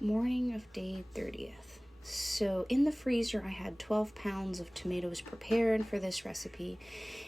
Morning of day 30th. So in the freezer I had 12 pounds of tomatoes prepared for this recipe,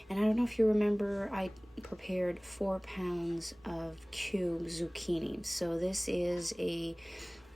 and I don't know if you remember, I prepared 4 pounds of cube zucchini. So this is a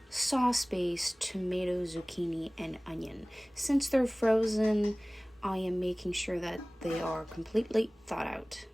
sauce-based tomato, zucchini, and onion. Since they're frozen, I am making sure that they are completely thawed out.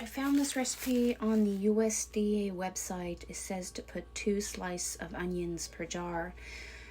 I found this recipe on the USDA website. It says to put 2 slices of onions per jar.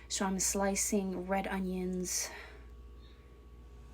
So I'm slicing red onions,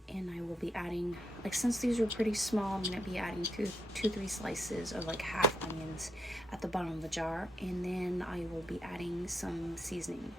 and I will be adding, since these are pretty small, I'm going to be adding 3 slices of half onions at the bottom of the jar, and then I will be adding some seasoning.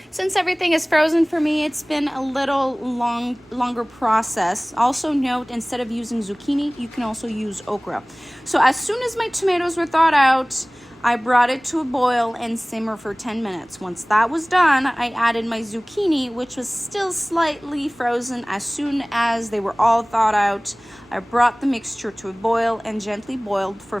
Since everything is frozen for me, it's been a little longer process. Also note, instead of using zucchini, you can also use okra. So as soon as my tomatoes were thawed out, I brought it to a boil and simmer for 10 minutes. Once that was done, I added my zucchini, which was still slightly frozen. As soon as they were all thawed out, I brought the mixture to a boil and gently boiled for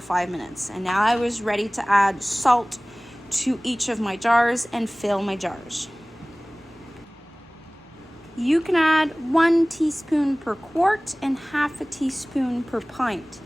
5 minutes. And now I was ready to add salt to each of my jars and fill my jars. You can add 1 teaspoon per quart and half a teaspoon per pint.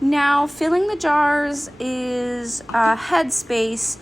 Now, filling the jars is head space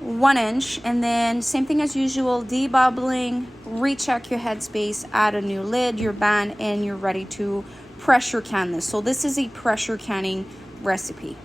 1 inch, and then same thing as usual, debubbling, recheck your head space, add a new lid, your band, and you're ready to pressure can this. So this is a pressure canning recipe.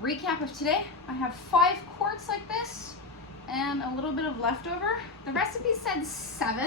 Recap of today, I have 5 quarts like this and a little bit of leftover. The recipe said 7,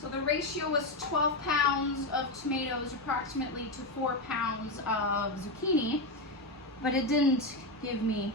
so the ratio was 12 pounds of tomatoes approximately to 4 pounds of zucchini, but it didn't give me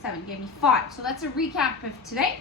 7, it gave me 5. So that's a recap of today.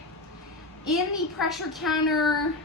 In the pressure counter,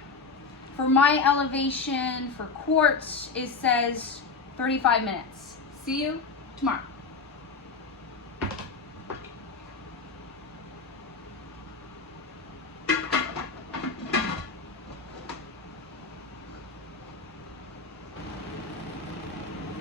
for my elevation for quarts, it says 35 minutes. See you tomorrow.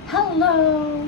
Hello,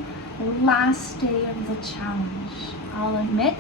last day of the challenge. I'll admit,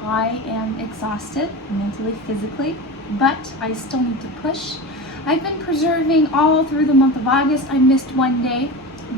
I am exhausted mentally, physically, but I still need to push. I've been preserving all through the month of August. I missed 1 day,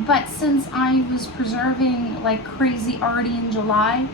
but since I was preserving like crazy already in July,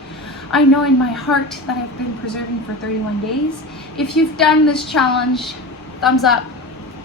I know in my heart that I've been preserving for 31 days. If you've done this challenge, thumbs up.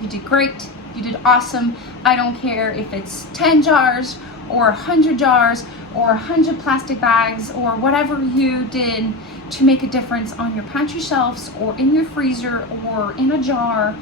You did great. You did awesome. I don't care if it's 10 jars or 100 jars or 100 plastic bags or whatever you did to make a difference on your pantry shelves or in your freezer or in a jar,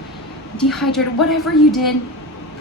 dehydrated, whatever you did,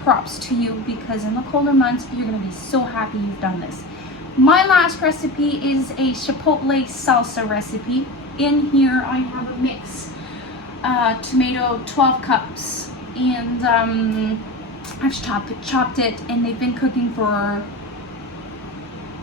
props to you, because in the colder months, you're gonna be so happy you've done this. My last recipe is a chipotle salsa recipe. In here, I have a mix, tomato 12 cups, and I've chopped it, and they've been cooking for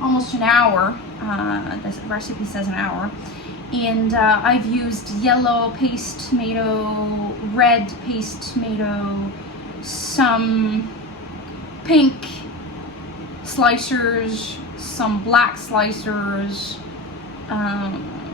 almost an hour. This recipe says an hour. And I've used yellow paste tomato, red paste tomato, some pink slicers, some black slicers.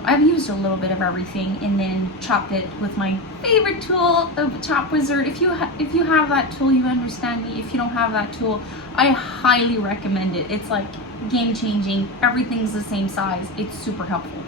I've used a little bit of everything, and then chopped it with my favorite tool, the Chop Wizard. If you have that tool, you understand me. If you don't have that tool, I highly recommend it. It's like game changing. Everything's the same size. It's super helpful.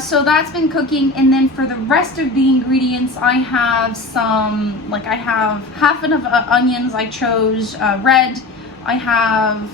So that's been cooking, and then for the rest of the ingredients, I have some, I have half of onions. I chose red. I have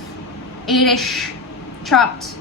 8-ish chopped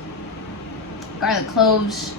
garlic cloves.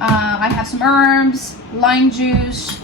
I have some herbs, lime juice,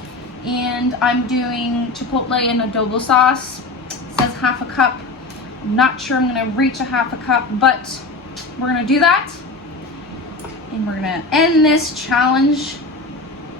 and I'm doing chipotle and adobo sauce. It says half a cup. I'm not sure I'm gonna reach a half a cup, but we're gonna do that. And we're gonna end this challenge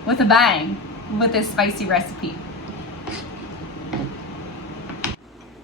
with a bang with this spicy recipe.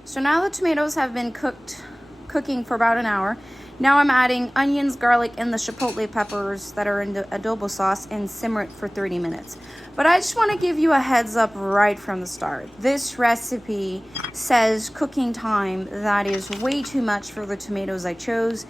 So now the tomatoes have been cooking for about an hour. Now I'm adding onions, garlic, and the chipotle peppers that are in the adobo sauce and simmer it for 30 minutes. But I just want to give you a heads up right from the start. This recipe says cooking time that is way too much for the tomatoes I chose,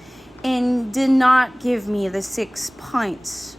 and did not give me the 6 pints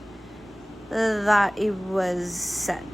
that it was said.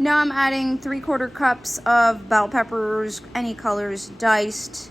Now I'm adding 3/4 cups of bell peppers, any colors, diced,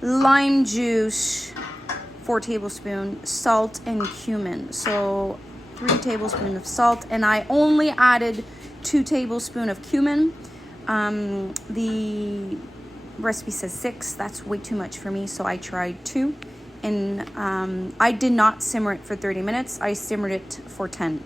lime juice, 4 tablespoons, salt and cumin. So 3 tablespoons of salt, and I only added 2 tablespoons of cumin. The recipe says 6. That's way too much for me, so I tried 2. And I did not simmer it for 30 minutes. I simmered it for 10.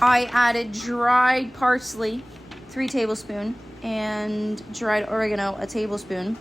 I added dried parsley, 3 tablespoons, and dried oregano, 1 tablespoon.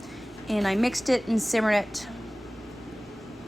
And I mixed it and simmered it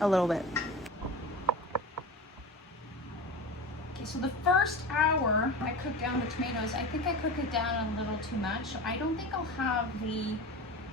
a little bit. Okay, so the first hour I cooked down the tomatoes. I think I cooked it down a little too much. So I don't think I'll have the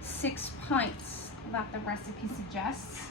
6 pints that the recipe suggests.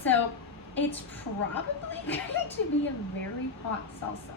So it's probably going to be a very hot salsa.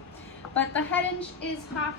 But the head inch is half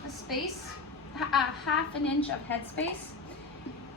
an inch of head space,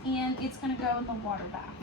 and it's gonna go in the water bath.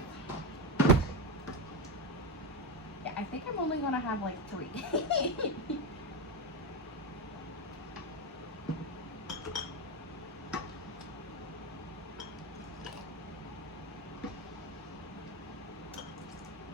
Yeah, I think I'm only gonna have like 3.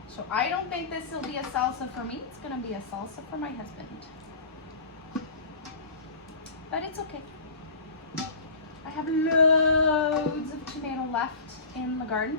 So I don't think this will be a salsa for me. It's gonna be a salsa for my husband. But it's okay. I have loads of tomato left in the garden.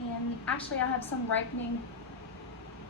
And actually I have some ripening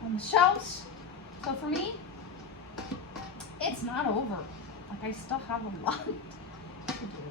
on the shelves. So for me, it's not over. Like, I still have a lot to do.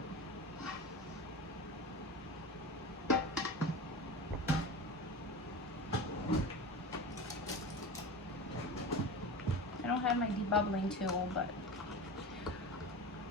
I don't have my debubbling tool, but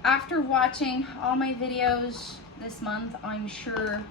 after watching all my videos this month, I'm sure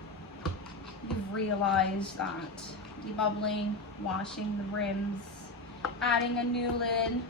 you've realized that debubbling, washing the rims, adding a new lid,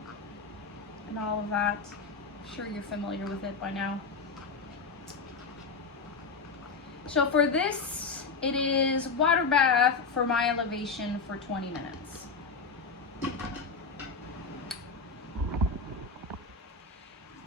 and all of that, I'm sure you're familiar with it by now. So for this, it is water bath for my elevation for 20 minutes.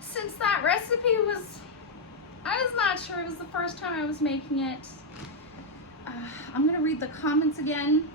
Since that recipe was, I was not sure, it was the first time I was making it. I'm gonna read the comments again,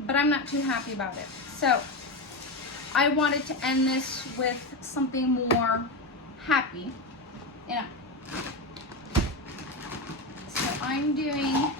but I'm not too happy about it. So I wanted to end this with something more happy. Yeah. So I'm doing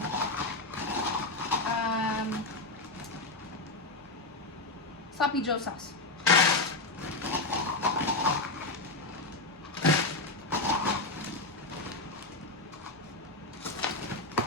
sloppy joe sauce.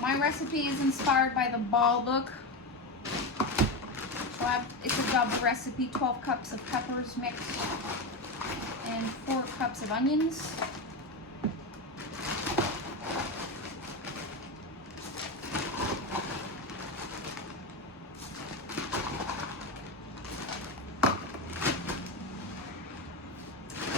My recipe is inspired by the Ball book. So it's a dubbed recipe: 12 cups of peppers mixed and 4 cups of onions.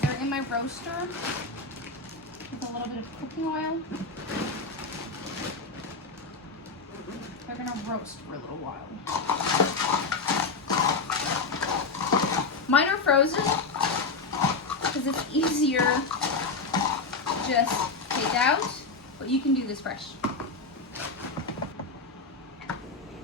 They're in my roaster with a little bit of cooking oil. They're gonna roast for a little while. Mine are frozen because it's easier to just take out, but you can do this fresh.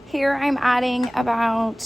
Here I'm adding about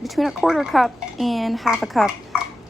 between 1/4 cup and 1/2 cup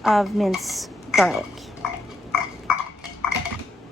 of minced garlic.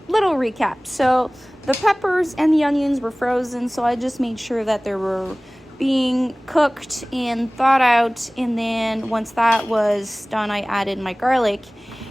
Little recap. So the peppers and the onions were frozen, so I just made sure that they were being cooked and thawed out, and then once that was done, I added my garlic.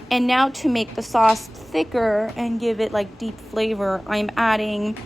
And now to make the sauce thicker and give it like deep flavor, I'm adding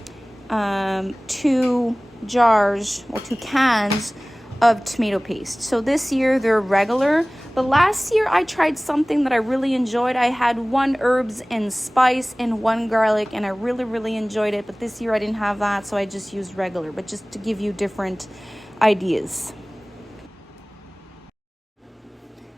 2 cans of tomato paste. So this year they're regular, but last year I tried something that I really enjoyed. I had 1 herbs and spice and 1 garlic, and I really enjoyed it. But this year I didn't have that, so I just used regular, but just to give you different ideas.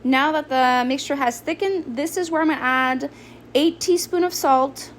Now that the mixture has thickened, this is where I'm gonna add 8 teaspoons of salt,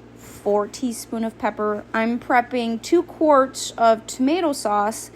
4 teaspoons of pepper. I'm prepping 2 quarts of tomato sauce,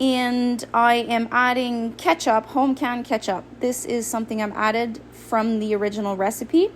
and I am adding ketchup, home canned ketchup. This is something I'm added from the original recipe,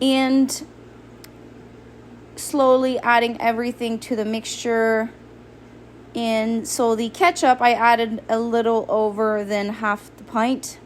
and slowly adding everything to the mixture. And so the ketchup, I added a little over than half the pint.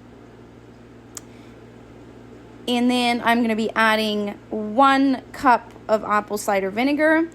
And then I'm going to be adding 1 cup of apple cider vinegar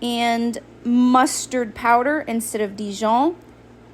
and mustard powder instead of Dijon,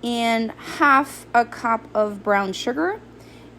and half a cup of brown sugar.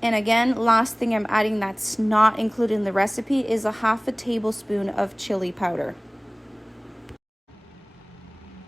And again, last thing I'm adding that's not included in the recipe is a half a tablespoon of chili powder.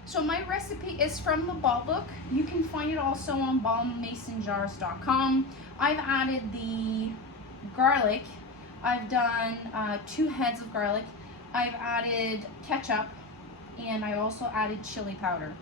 So my recipe is from the Ball Book. You can find it also on balmmasonjars.com. I've added the garlic. I've done 2 heads of garlic. I've added ketchup, and I also added chili powder.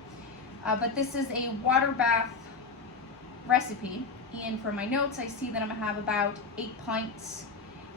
But this is a water bath recipe, and for my notes I see that I'm gonna have about 8 pints.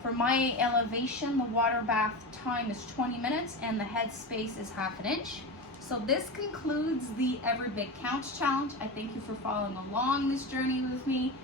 For my elevation, the water bath time is 20 minutes and the head space is ½ an inch. So this concludes the Every Bit Counts challenge. I thank you for following along this journey with me.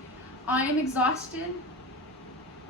I am exhausted,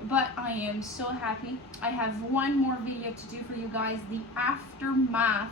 but I am so happy. I have one more video to do for you guys, the aftermath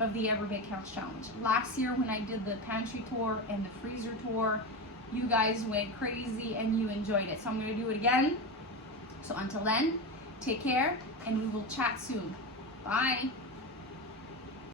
of the Every Bit Counts challenge. Last year when I did the pantry tour and the freezer tour, you guys went crazy and you enjoyed it. So I'm gonna do it again. So until then, take care and we will chat soon. Bye.